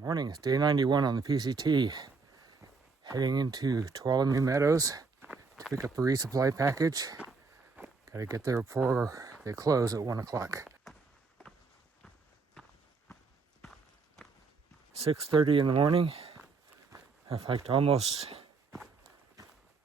Morning, it's day 91 on the PCT. Heading into Tuolumne Meadows to pick up a resupply package. Gotta get there before they close at 1 o'clock. 6:30 in the morning. I've hiked almost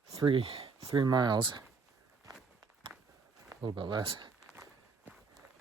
three miles. A little bit less,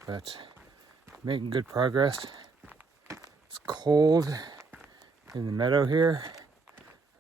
but making good progress. It's cold in the meadow here.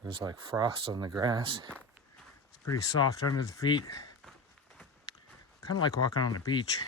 There's like frost on the grass. It's pretty soft under the feet. Kind of like walking on the beach.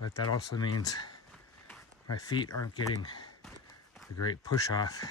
But that also means my feet aren't getting the great push off.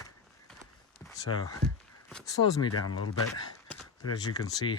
So it slows me down a little bit. But as you can see,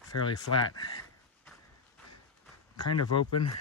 fairly flat. Kind of open.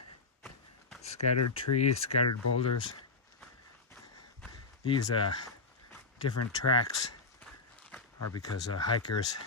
Scattered trees, scattered boulders. These different tracks are because hikers,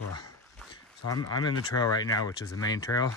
well, so I'm in the trail right now, which is the main trail,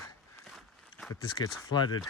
but this gets flooded,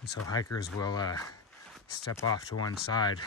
and so hikers will step off to one side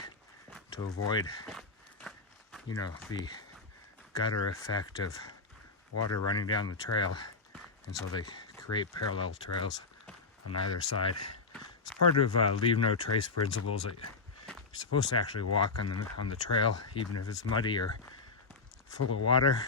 to avoid, the gutter effect of water running down the trail, and so they create parallel trails on either side. It's part of leave no trace principles. That you're supposed to actually walk on the trail, even if it's muddy or full of water.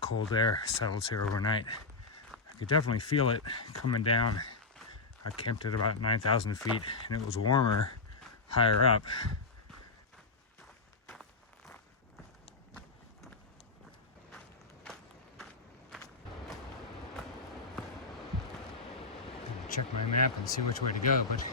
Cold air settles here overnight. I could definitely feel it coming down. I camped at about 9,000 feet, and it was warmer higher up. Check my map and see which way to go, but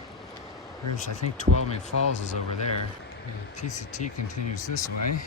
there's, I think, Tuolumne Falls is over there. The PCT continues this way.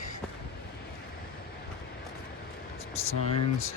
Some signs.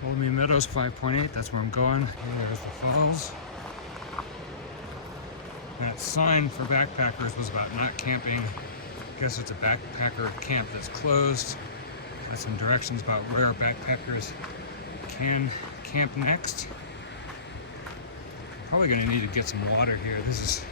Tuolumne Meadows 5.8, that's where I'm going. There's the falls. That sign for backpackers was about not camping. I guess it's a backpacker camp that's closed. Got some directions about where backpackers can camp next. Probably going to need to get some water here. This is,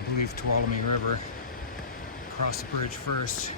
I believe, Tuolumne River. Cross the bridge first.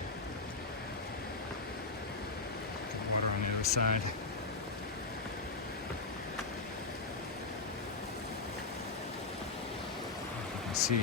Get water on the other side. You can see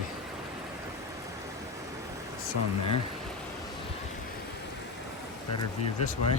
the sun there. Better view this way.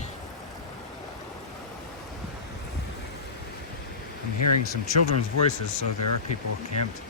I'm hearing some children's voices, so there are people camped,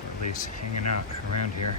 or at least hanging out around here,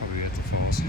probably at the falls.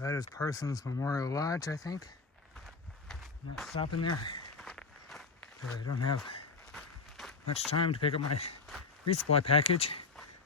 That is Parsons Memorial Lodge, I think. I'm not stopping there. I don't have much time to pick up my resupply package.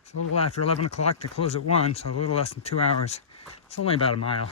It's a little after 11 o'clock to close at 1, so a little less than 2 hours. It's only about a mile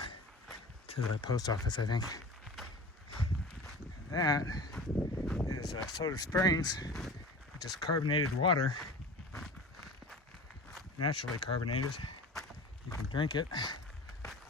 to the post office, I think. That is Soda Springs, which is carbonated water. Naturally carbonated. You can drink it.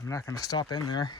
I'm not going to stop in there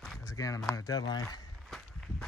because, again, I'm on a deadline.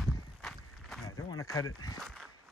And I don't want to cut it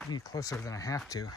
any closer than I have to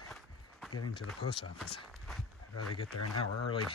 getting to the post office. I'd rather get there an hour early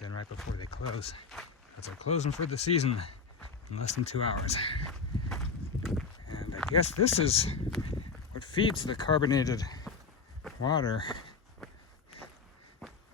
than right before they close, because they're closing for the season in less than 2 hours. And I guess this is what feeds the carbonated water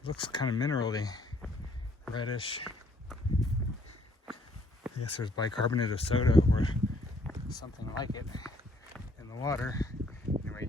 looks kind of minerally, reddish. I guess there's bicarbonate of soda or something like it in the water. Anyway,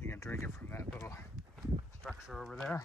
you can drink it from that little structure over there.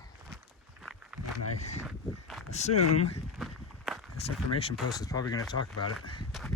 And I assume this information post is probably going to talk about it.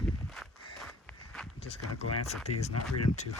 I'm just going to glance at these, not read them too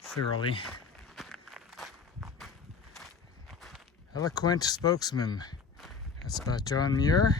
thoroughly. Eloquent spokesman. That's about John Muir.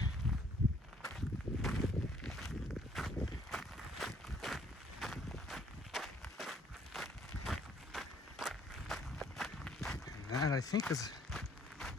And that I think is,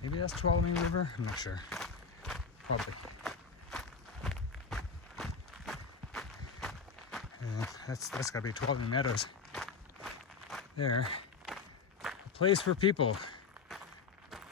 maybe that's Tuolumne River? I'm not sure. Probably. That's got to be Tuolumne Meadows. There. A place for people.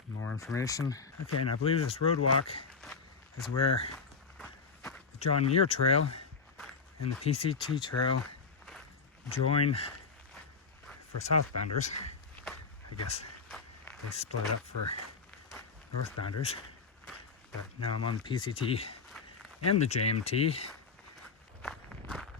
More information. Okay, and I believe this road walk is where the John Muir Trail and the PCT Trail join for southbounders. I guess they split up for northbounders. But now I'm on the PCT and the JMT.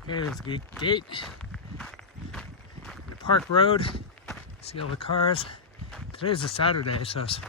Okay, there's the gate. The park road. See all the cars. Today's a Saturday, so it's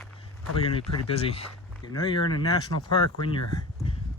probably going to be pretty busy. You know you're in a national park when your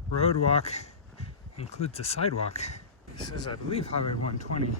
road walk includes a sidewalk. This is, I believe, Highway 120.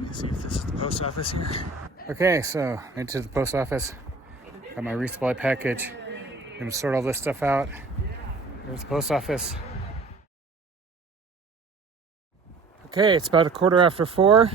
Let's see if this is the post office here. Okay, so into the post office. Got my resupply package. I'm going to sort all this stuff out. There's the post office. Okay, it's about 4:15.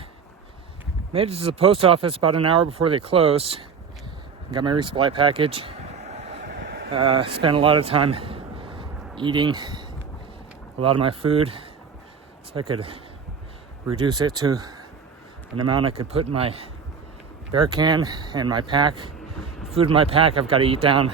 Made it to the post office about an hour before they closed. Got my resupply package. Spent a lot of time eating a lot of my food so I could reduce it to an amount I could put in my bear can and my pack. Food in my pack I've got to eat down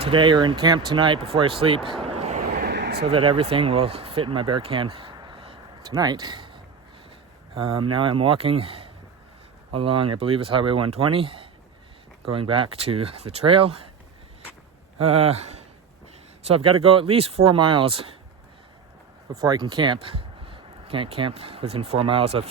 today or in camp tonight before I sleep so that everything will fit in my bear can tonight. Now I'm walking along, I believe it's Highway 120, going back to the trail. So I've got to go at least 4 miles before I can camp. Can't camp within 4 miles of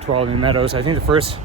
Tuolumne Meadows. I think the first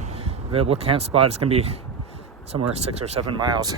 available camp spot is going to be somewhere 6 or 7 miles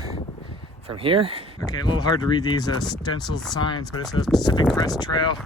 from here. Okay, a little hard to read these stenciled signs, but it says Pacific Crest Trail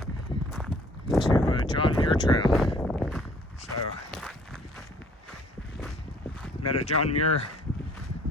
to John Muir Trail. So, met a John Muir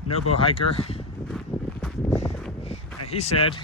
Nobo hiker. He said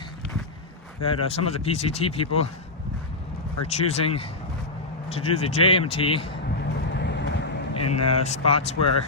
that some of the PCT people are choosing to do the JMT in spots where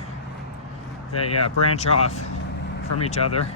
they branch off from each other.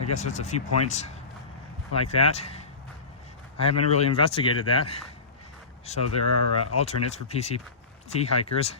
I guess there's a few points like that. I haven't really investigated that. So there are alternates for PCT hikers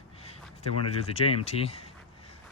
if they want to do the JMT.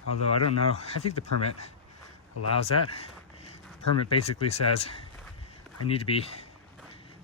Although I don't know, I think the permit allows that. The permit basically says I need to be,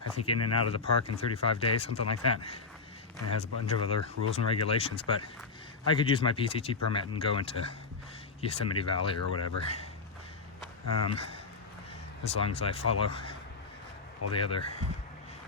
I think, in and out of the park in 35 days, something like that. And it has a bunch of other rules and regulations, but I could use my PCT permit and go into Yosemite Valley or whatever. As long as I follow all the other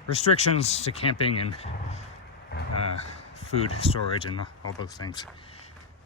restrictions to camping and food storage and all those things.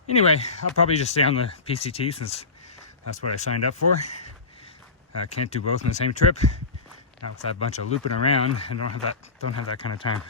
Anyway, I'll probably just stay on the PCT since that's what I signed up for. Can't do both in the same trip. Not with that bunch of looping around and don't have that kind of time.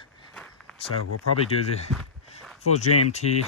So we'll probably do the full JMT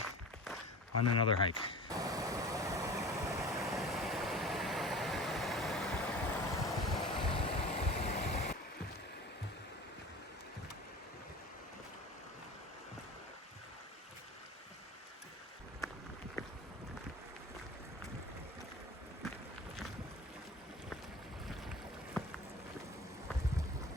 on another hike.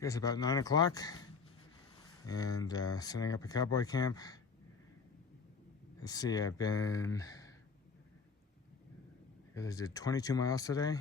guess about 9 o'clock and setting up a cowboy camp. Let's see, I did 22 miles today,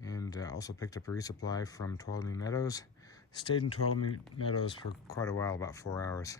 and also picked up a resupply from Tuolumne Meadows. Stayed in Tuolumne Meadows for quite a while, about 4 hours,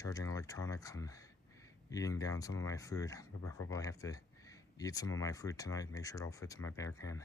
charging electronics and eating down some of my food. I'll probably have to eat some of my food tonight, make sure it all fits in my bear can.